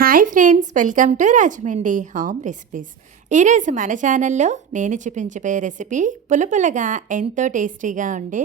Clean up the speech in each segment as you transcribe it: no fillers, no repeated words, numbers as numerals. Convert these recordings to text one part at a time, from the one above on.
Hi friends, welcome to Rajahmundry home recipes. ఈరోజు మన ఛానల్లో నేను చూపించబోయే రెసిపీ పులుపులగా ఎంతో టేస్టీగా ఉండే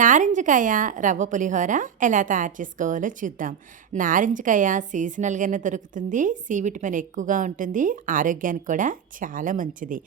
నారింజకాయ రవ్వ పులిహోర ఎలా తయారు చేసుకోవాలో చూద్దాం. నారింజకాయ సీజనల్గానే దొరుకుతుంది, సి విటమిన్ ఎక్కువగా ఉంటుంది, ఆరోగ్యానికి కూడా చాలా మంచిది.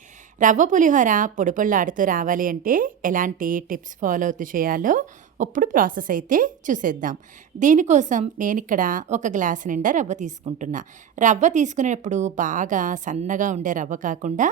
రవ్వ పులిహోర పొడిపొళ్ళాడుతూ రావాలి అంటే ఎలాంటి టిప్స్ ఫాలో అవుతూ చేయాలో ఇప్పుడు ప్రాసెస్ అయితే చూసేద్దాం. దీనికోసం నేను ఇక్కడ ఒక గ్లాస్ నిండా రవ్వ తీసుకుంటున్నా. రవ్వ తీసుకునేటప్పుడు బాగా సన్నగా ఉండే రవ్వ కాకుండా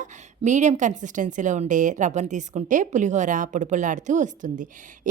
మీడియం కన్సిస్టెన్సీలో ఉండే రవ్వను తీసుకుంటే పులిహోర పొడిపొళ్ళాడుతూ వస్తుంది.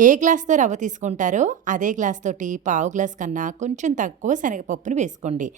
ఏ గ్లాస్తో రవ్వ తీసుకుంటారో అదే గ్లాస్ తోటి పావు గ్లాస్ కన్నా కొంచెం తక్కువ శనగపప్పును వేసుకోండి.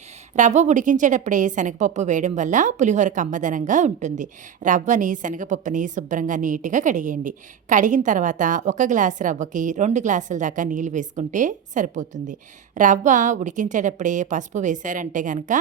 రవ్వ ఉడికించేటప్పుడే శనగపప్పు వేయడం వల్ల పులిహోర కమ్మదనంగా ఉంటుంది. రవ్వని శనగపప్పుని శుభ్రంగా నీట్గా కడిగేయండి. కడిగిన తర్వాత ఒక గ్లాస్ రవ్వకి 2 గ్లాసుల దాకా నీళ్ళు వేసుకుంటే సరిపోతుంది. రవ్వ ఉడికించేటప్పుడే పసుపు వేశారంటే కనుక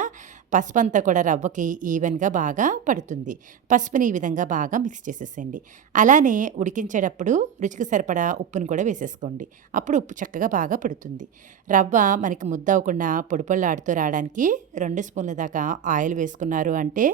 పసుపు అంతా కూడా రవ్వకి ఈవెన్గా బాగా పడుతుంది. పసుపుని ఈ విధంగా బాగా మిక్స్ చేసేసేయండి. అలానే ఉడికించేటప్పుడు రుచికి సరిపడా ఉప్పును కూడా వేసేసుకోండి. అప్పుడు ఉప్పు చక్కగా బాగా పడుతుంది. రవ్వ మనకి ముద్ద అవ్వకుండా పొడిపొళ్ళాడుతూ రావడానికి 2 స్పూన్ల దాకా ఆయిల్ వేసుకున్నారు అంటే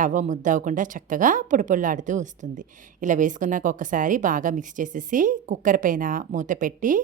రవ్వ ముద్ద అవ్వకుండా చక్కగా పొడిపొళ్ళాడుతూ వస్తుంది. ఇలా వేసుకున్నాక ఒకసారి బాగా మిక్స్ చేసేసి కుక్కర్ పైన మూత పెట్టి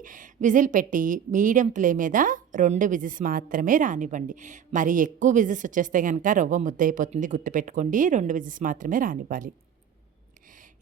విజిల్ పెట్టి మీడియం ఫ్లేమ్ మీద 2 విజిల్స్ మాత్రమే రానివ్వండి. మరి ఎక్కువ విజిల్స్ వచ్చేస్తే కనుక రవ్వ ముద్ద అయిపోతుంది, గుర్తుపెట్టుకోండి. 2 విజిల్స్ మాత్రమే రానివ్వాలి.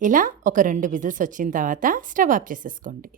ఇలా ఒక 2 విజిల్స్ వచ్చిన తర్వాత స్టవ్ ఆఫ్ చేసేసుకోండి.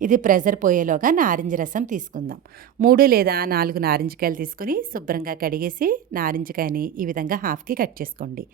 ఇది ప్రెజర్ పోయేలోగా నారింజ రసం తీసుకుందాం. 3 లేదా 4 నారింజకాయలు తీసుకొని శుభ్రంగా కడిగేసి నారింజకాయని ఈ విధంగా హాఫ్కి కట్ చేసుకోండి.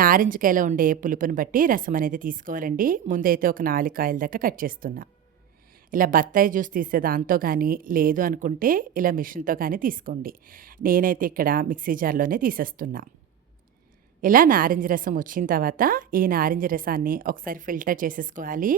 నారింజకాయలో ఉండే పులుపుని బట్టి రసం అనేది తీసుకోవాలండి. ముందైతే ఒక 4 కాయల దాకా కట్ చేస్తున్నా. ఇలా బత్తాయి జ్యూస్ తీసే దాంతో కానీ లేదు అనుకుంటే ఇలా మిషన్తో కానీ తీసుకోండి. నేనైతే ఇక్కడ మిక్సీ జార్లోనే తీసేస్తున్నా. ఇలా నారింజ రసం వచ్చిన తర్వాత ఈ నారింజ రసాన్ని ఒకసారి ఫిల్టర్ చేసేసుకోవాలి.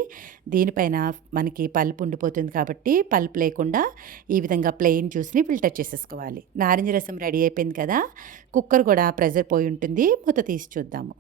దీనిపైన మనకి పల్పు ఉండిపోతుంది కాబట్టి పల్పు లేకుండా ఈ విధంగా ప్లెయిన్ జ్యూస్ని ఫిల్టర్ చేసేసుకోవాలి. నారింజ రసం రెడీ అయిపోయింది కదా, కుక్కర్ కూడా ప్రెజర్ పోయి ఉంటుంది. మూత తీసి చూద్దాము.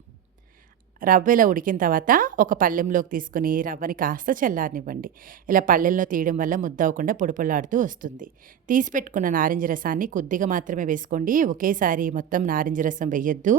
రవ్వ ఇలా ఉడికిన తర్వాత ఒక పళ్ళెంలోకి తీసుకుని రవ్వని కాస్త చల్లారనివ్వండి. ఇలా పళ్ళెంలో తీయడం వల్ల ముద్ద అవ్వకుండా పొడిపొళ్ళాడుతూ వస్తుంది. తీసి పెట్టుకున్న నారింజ రసాన్ని కొద్దిగా మాత్రమే వేసుకోండి. ఒకేసారి మొత్తం నారింజ రసం వేయొద్దు.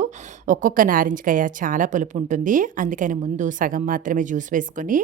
ఒక్కొక్క నారింజకాయ చాలా పులుపు ఉంటుంది. అందుకని ముందు సగం మాత్రమే జ్యూస్ వేసుకొని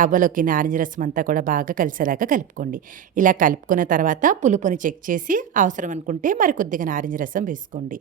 రవ్వలోకి నారింజ రసం అంతా కూడా బాగా కలిసేలాగా కలుపుకోండి. ఇలా కలుపుకున్న తర్వాత పులుపుని చెక్ చేసి అవసరం అనుకుంటే మరి కొద్దిగా నారింజ రసం వేసుకోండి.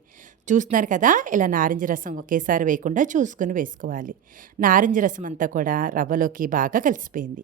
చూస్తున్నారు కదా, ఇలా నారింజ రసం ఒకేసారి వేయకుండా చూసుకుని వేసుకోవాలి. నారింజ రసం అంతా కూడా రవ్వలోకి బాగా కలిసిపోయింది.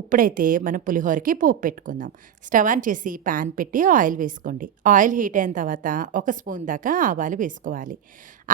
ఇప్పుడైతే మనం పులిహోరకి పోపు పెట్టుకుందాం. స్టవ్ ఆన్ చేసి ప్యాన్ పెట్టి ఆయిల్ వేసుకోండి. ఆయిల్ హీట్ అయిన తర్వాత 1 స్పూన్ దాకా ఆవాలు వేసుకోవాలి.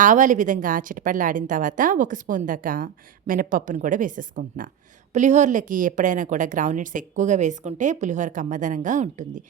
ఆవాలు ఈ విధంగా చిటపటలాడిన తర్వాత 1 స్పూన్ దాకా మినపప్పును కూడా వేసేసుకుంటున్నా. పులిహోరలకి ఎప్పుడైనా కూడా గ్రౌండ్నట్స్ ఎక్కువగా వేసుకుంటే పులిహోర కమ్మదనంగా ఉంటుంది.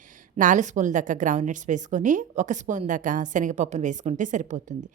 4 స్పూన్ల దాకా గ్రౌండ్నట్స్ వేసుకొని 1 స్పూన్ దాకా శనగపప్పును వేసుకుంటే సరిపోతుంది.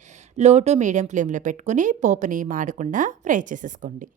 లో టు మీడియం ఫ్లేమ్లో పెట్టుకొని పోపుని మాడకుండా ఫ్రై చేసేసుకోండి.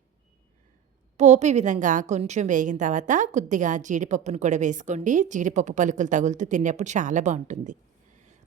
పోపు ఈ విధంగా కొంచెం వేగిన తర్వాత కొద్దిగా జీడిపప్పును కూడా వేసుకోండి. జీడిపప్పు పలుకులు తగులుతూ తిన్నప్పుడు చాలా బాగుంటుంది.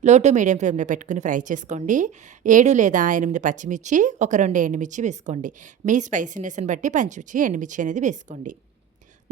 లో టు మీడియం ఫ్లేమ్లో పెట్టుకుని ఫ్రై చేసుకోండి. 7 లేదా 8 పచ్చిమిర్చి, ఒక 2 ఎండుమిర్చి వేసుకోండి. మీ స్పైసీనెస్ని బట్టి పచ్చిమిర్చి ఎండుమిర్చి అనేది వేసుకోండి.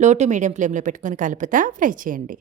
లో టు మీడియం ఫ్లేమ్లో పెట్టుకుని కలుపుతా ఫ్రై చేయండి.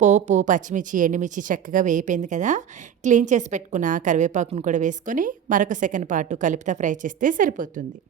పోపు పచ్చిమిర్చి ఎండుమిర్చి చక్కగా వేయిపోయింది కదా, క్లీన్ చేసి పెట్టుకున్న కరివేపాకును కూడా వేసుకొని మరొక సెకండ్ పాటు కలుపుతా ఫ్రై చేస్తే సరిపోతుంది.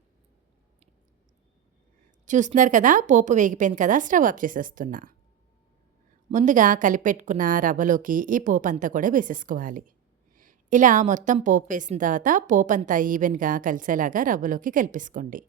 చూస్తున్నారు కదా, పోపు వేగిపోయింది కదా, స్టవ్ ఆఫ్ చేసేస్తున్నా. ముందుగా కలిపెట్టుకున్న రవ్వలోకి ఈ పోపు అంతా కూడా వేసేసుకోవాలి. ఇలా మొత్తం పోపు వేసిన తర్వాత పోపు అంతా ఈవెన్గా కలిసేలాగా రవ్వలోకి కలిపేసుకోండి.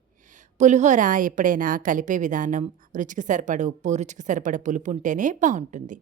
పులిహోర ఎప్పుడైనా కలిపే విధానం రుచికి సరిపడ ఉప్పు, రుచికి సరిపడ పులుపు ఉంటేనే బాగుంటుంది.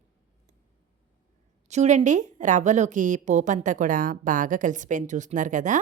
చూడండి, రవ్వలోకి పోపు అంతా కూడా బాగా కలిసిపోయింది. చూస్తున్నారు కదా,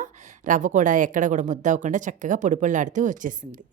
రవ్వ కూడా ఎక్కడ కూడా ముద్ద అవ్వకుండా చక్కగా పొడిపొళ్ళాడుతూ వచ్చేసింది.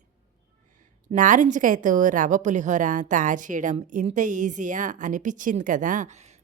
నారింజకాయతో రవ్వ పులిహోర తయారు చేయడం ఇంత ఈజీయా అనిపించింది కదా.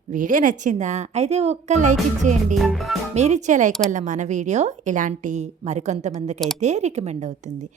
వీడియో నచ్చిందా? అయితే ఒక్క లైక్ ఇచ్చేయండి. మీరిచ్చే లైక్ వల్ల మన వీడియో ఇలాంటి మరికొంతమందికి అయితే రికమెండ్ అవుతుంది.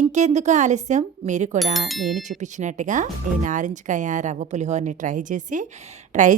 ఇంకెందుకు ఆలస్యం, మీరు కూడా నేను చూపించినట్టుగా ఈ నారింజకాయ రవ్వ పులిహోరని ట్రై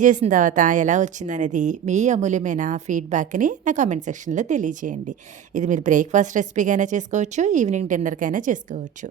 చేసిన తర్వాత ఎలా వచ్చిందనేది మీ అమూల్యమైన ఫీడ్బ్యాక్ని నా కామెంట్ సెక్షన్లో తెలియజేయండి. ఇది మీరు బ్రేక్ఫాస్ట్ రెసిపీకైనా చేసుకోవచ్చు, ఈవినింగ్ డిన్నర్కైనా చేసుకోవచ్చు.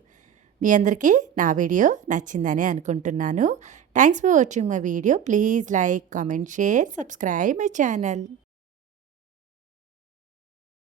మీ అందరికీ నా వీడియో నచ్చిందని అనుకుంటున్నాను. Thanks for watching my video. Please like, comment, share, subscribe my channel.